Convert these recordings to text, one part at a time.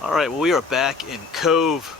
Alright, well, we are back in Cove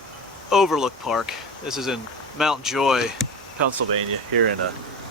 Overlook Park. This is in Mount Joy, Pennsylvania, here in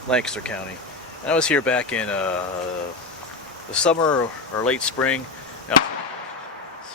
Lancaster County. And I was here back in the summer or late spring. Now,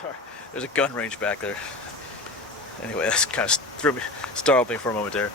sorry, there's a gun range back there. Anyway, that's kind of startled me for a moment there.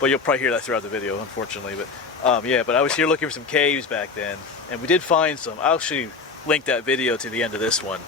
But you'll probably hear that throughout the video, unfortunately. But yeah, but I was here looking for some caves back then, and we did find some. I'll actually link that video to the end of this one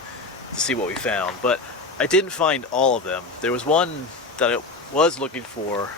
to see what we found. But I didn't find all of them. There was one that I was looking for,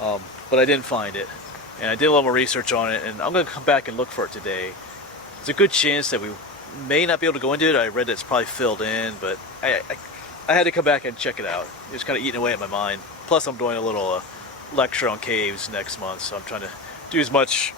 but I didn't find it. And I did a little more research on it, and I'm going to come back and look for it today. There's a good chance that we may not be able to go into it. I read that it's probably filled in, but I had to come back and check it out. It was kind of eating away at my mind. Plus, I'm doing a little lecture on caves next month, so I'm trying to do as much,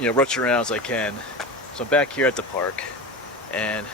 rush around as I can. So I'm back here at the park, and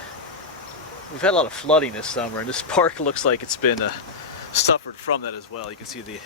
we've had a lot of flooding this summer, and this park looks like it's been suffered from that as well. You can see the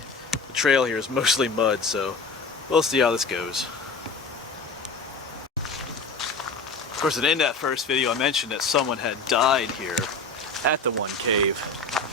trail here is mostly mud, so we'll see how this goes. Of course, in that first video I mentioned that someone had died here at the one cave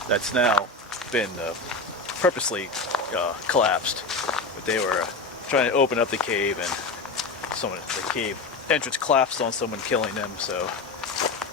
that's now been purposely collapsed. But they were trying to open up the cave, and the cave entrance collapsed on someone, killing them. So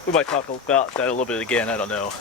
we might talk about that a little bit again, I don't know.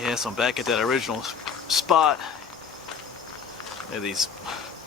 Yeah, so I'm back at that original spot. There are these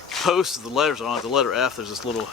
posts with the letters on it. The letter F, there's this little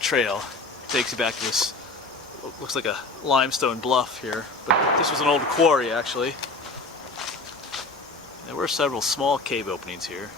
trail. Takes you back to this, looks like a limestone bluff here. But this was an old quarry, actually. There were several small cave openings here.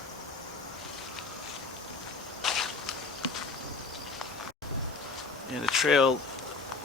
And the trail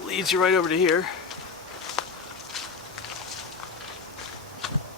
leads you right over to here.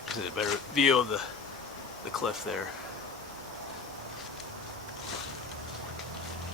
This is a better view of the cliff there.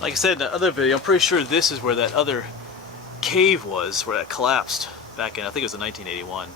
Like I said in the other video, I'm pretty sure this is where that other cave was, where that collapsed back in, I think it was in 1981.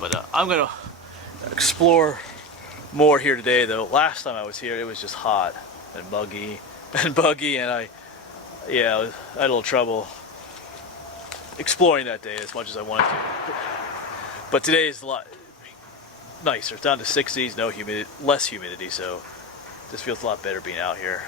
But I'm going to explore more here today, though. Last time I was here, it was just hot and buggy, and I had a little trouble exploring that day as much as I wanted to. But today is a lot nicer. It's down to 60s, less humidity, so this feels a lot better being out here.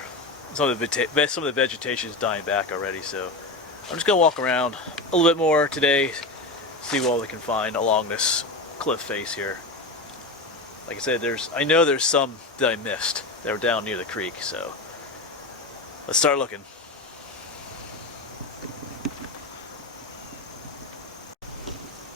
Some of the vegetation is dying back already, so I'm just gonna walk around a little bit more today, see what we can find along this cliff face here. Like I said, I know there's some that I missed that were down near the creek, so let's start looking.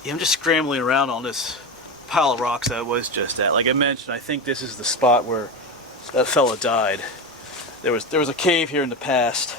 Yeah, I'm just scrambling around on this pile of rocks that I was just at. Like I mentioned, I think this is the spot where that fella died. There was a cave here in the past.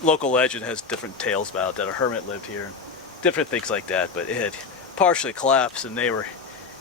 Local legend has different tales about it, that a hermit lived here, different things like that. But it had partially collapsed, and him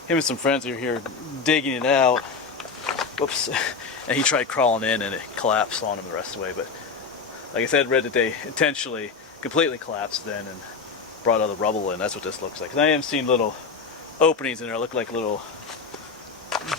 and some friends were here digging it out. Whoops! And he tried crawling in, and it collapsed on him the rest of the way. But like I said, read that they intentionally completely collapsed then and brought all the rubble in. That's what this looks like. And I am seeing little openings in there, look like little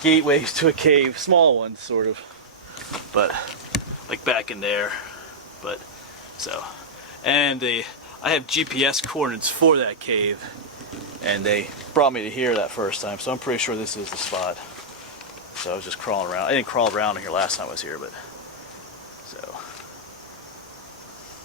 gateways to a cave, small ones, sort of. But like back in there, and I have GPS coordinates for that cave, and they brought me to here that first time, so I'm pretty sure this is the spot. So I was just crawling around. I didn't crawl around here last time I was here, but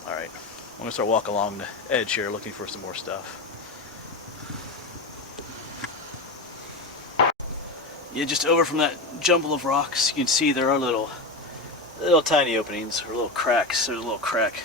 all right, I'm gonna start walking along the edge here, looking for some more stuff. Yeah, just over from that jumble of rocks, you can see there are little tiny openings, or little cracks. There's a little crack.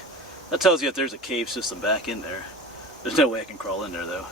That tells you that there's a cave system back in there. There's no way I can crawl in there, though.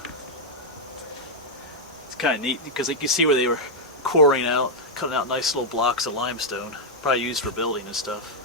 It's kind of neat, because you can see where they were quarrying out, cutting out nice little blocks of limestone, probably used for building and stuff.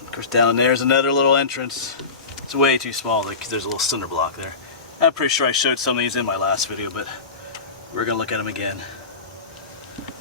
Of course, down there's another little entrance. It's way too small, because there's a little cinder block there. I'm pretty sure I showed some of these in my last video, but we're going to look at them again.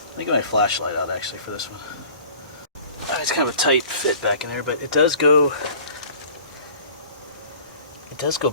Let me get my flashlight out, actually, for this one. It's kind of a tight fit back in there, but it does go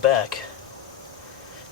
back.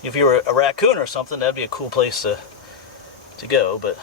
If you were a raccoon or something, that'd be a cool place to go, but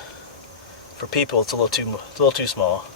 for people it's a little too small.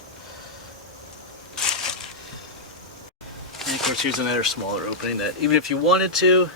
And of course here's another smaller opening that even if you wanted to,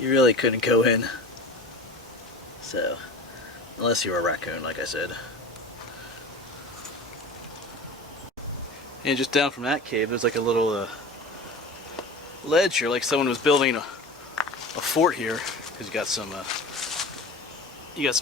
you really couldn't go in. So, unless you were a raccoon, like I said. And just down from that cave, there's like a little ledge here, like someone was building a fort here, because you got some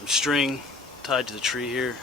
string tied to the tree here.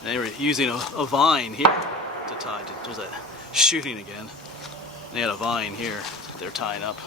And they were using a vine here to tie to. There's that shooting again. They had a vine here they're tying up.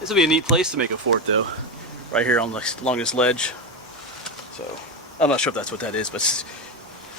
This would be a neat place to make a fort, though, right here on along this ledge. So I'm not sure if that's what that is, but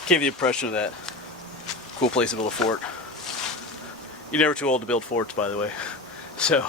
gave the impression of that. Cool place to build a fort. You're never too old to build forts, by the way. So,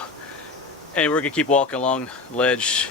and we're gonna keep walking along the ledge.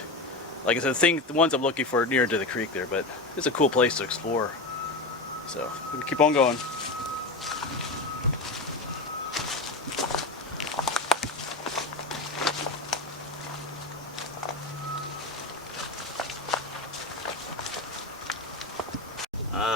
Like I said, the ones I'm looking for are near to the creek there, but it's a cool place to explore. So we can keep on going.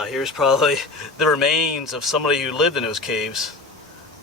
Here's probably the remains of somebody who lived in those caves.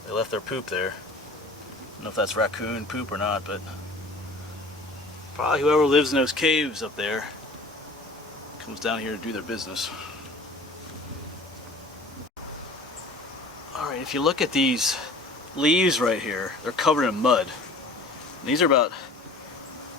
They left their poop there. I don't know if that's raccoon poop or not, but probably whoever lives in those caves up there comes down here to do their business. Alright, if you look at these leaves right here, they're covered in mud. And these are about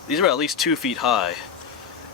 at least 2 feet high.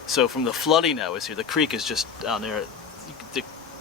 So from the flooding that was here, the creek is just down there.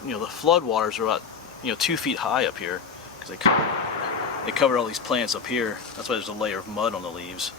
The flood waters are about 2 feet high up here because they covered all these plants up here. That's why there's a layer of mud on the leaves.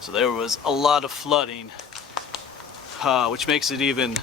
So there was a lot of flooding, which makes it even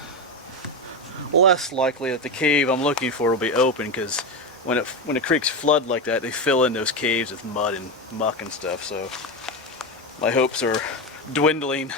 less likely that the cave I'm looking for will be open, because when the creeks flood like that, they fill in those caves with mud and muck and stuff. So my hopes are dwindling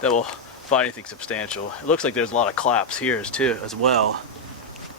that we'll find anything substantial. It looks like there's a lot of claps here too, as well.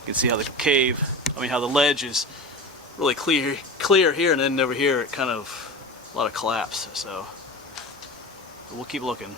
You can see how how the ledge is really clear here, and then over here it kind of a lot of claps. So but we'll keep looking.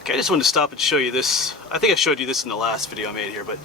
Okay, I just wanted to stop and show you this. I think I showed you this in the last video I made here, but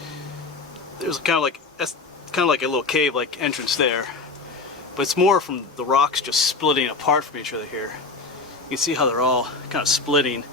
there's kind of like a little cave-like entrance there, but it's more from the rocks just splitting apart from each other here. You can see how they're all kind of splitting.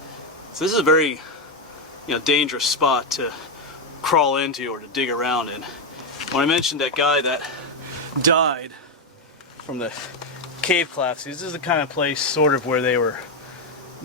So this is a very dangerous spot to crawl into or to dig around in. When I mentioned that guy that died from the cave collapse, this is the kind of place sort of where they were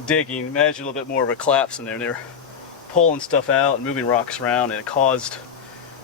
digging. Imagine a little bit more of a collapse in there, and they're pulling stuff out and moving rocks around, and it caused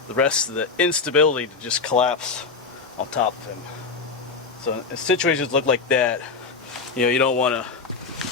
the rest of the instability to just collapse on top of him. So in situations look like that, you don't want to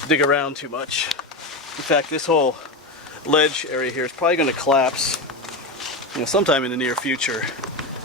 dig around too much. In fact, this whole ledge area here is probably going to collapse sometime in the near future.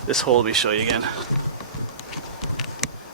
This hole, let me show you again.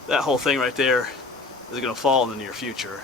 That whole thing right there is going to fall in the near future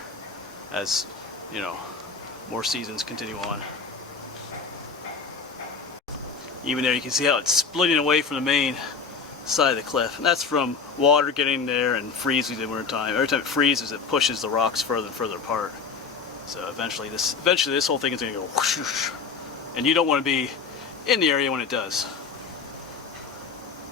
as more seasons continue on. Even there you can see how it's splitting away from the main side of the cliff, and that's from water getting there and freezing in winter time. Every time it freezes, it pushes the rocks further and further apart. So eventually this whole thing is going to go whoosh, and you don't want to be in the area when it does.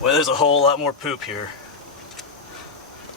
Well, there's a whole lot more poop here.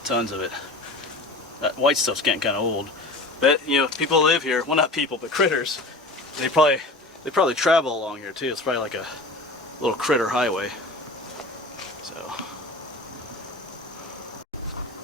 Tons of it. That white stuff's getting kind of old. But people live here. Well, not people, but critters. They probably travel along here too. It's probably like a little critter highway.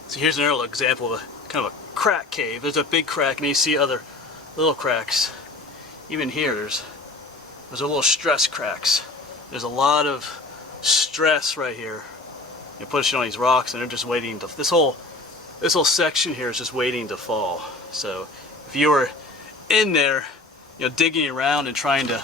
So here's another example of a kind of a crack cave. There's a big crack, and you see other little cracks. Even here, there's a little stress cracks. There's a lot of stress right here. You're pushing on these rocks, and they're just waiting to. This whole section here is just waiting to fall. So if you were in there, digging around and trying to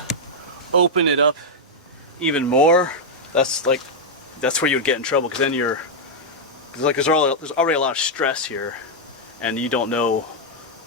open it up even more, that's where you would get in trouble, because then there's already a lot of stress here, and you don't know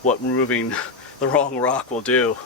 what removing the wrong rock will do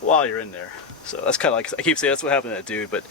while you're in there. So that's kind of like, I keep saying that's what happened to that dude, but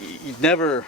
you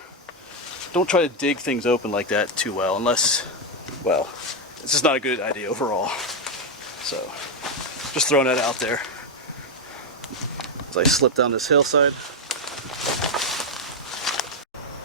don't try to dig things open like that too well, unless, well, it's just not a good idea overall. So just throwing that out there. as I slip down this hillside.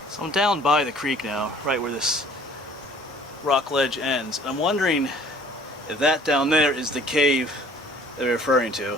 So I'm down by the creek now, right where this rock ledge ends. And I'm wondering if that down there is the cave that they're referring to.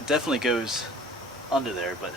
It definitely goes under there, but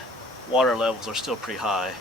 water levels are still pretty high.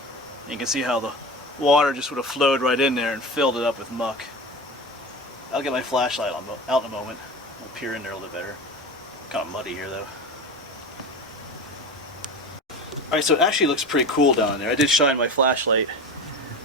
And you can see how the water just would have flowed right in there and filled it up with muck. I'll get my flashlight out in a moment. I'll peer in there a little bit better. Kind of muddy here though. Alright, so it actually looks pretty cool down there. I did shine my flashlight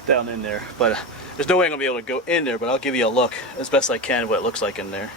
down in there, but there's no way I'm going to be able to go in there, but I'll give you a look as best I can what it looks like in there.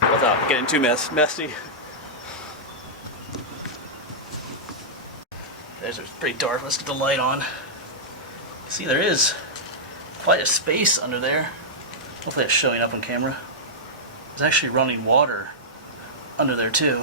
Without getting too messy. There's pretty dark. Let's get the light on. See, there is quite a space under there. Hopefully it's showing up on camera. There's actually running water under there too.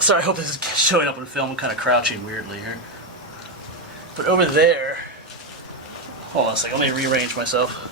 Sorry, I hope this is showing up on film. I'm kind of crouching weirdly here. But over there, hold on a second, let me rearrange myself.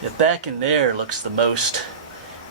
Yeah, back in there looks the most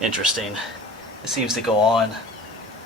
interesting. It seems to go on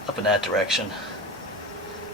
up in that direction.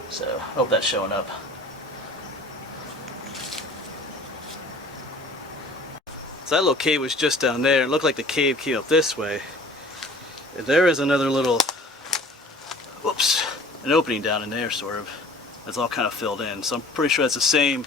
So, I hope that's showing up. So that little cave was just down there. It looked like the cave came up this way. And there is another little, whoops, an opening down in there sort of. That's all kind of filled in. So I'm pretty sure that's the same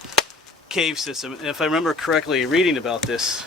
cave system. And if I remember correctly reading about this,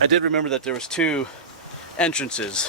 I did remember that there was two entrances.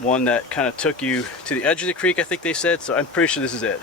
One that kind of took you to the edge of the creek, I think they said. So I'm pretty sure this is it.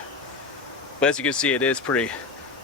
But as you can see, it is pretty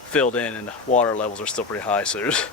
filled in and the water levels are still pretty high. So there's,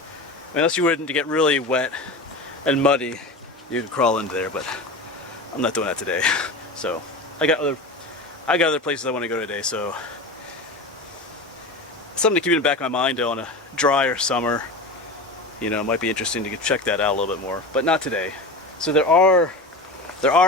unless you wouldn't get really wet and muddy, you could crawl into there, but I'm not doing that today. So I got other places I want to go today, so something to keep in the back of my mind on a drier summer. You know, it might be interesting to check that out a little bit more, but not today. So there are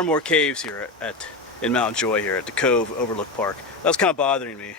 more caves here in Mount Joy here at the Cove Overlook Park. That was kind of bothering me.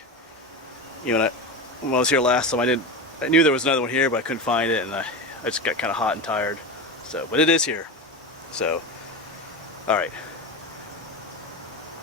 You know, when I was here last time, I knew there was another one here, but I couldn't find it, and I just got kind of hot and tired. So, but it is here. So, all right.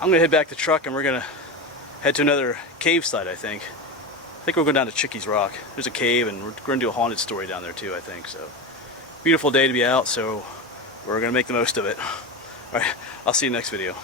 I'm gonna head back to the truck, and we're gonna head to another cave site, I think. I think we're going down to Chickies Rock. There's a cave, and we're going to do a haunted story down there too, I think. So, beautiful day to be out, so we're going to make the most of it. All right, I'll see you next video.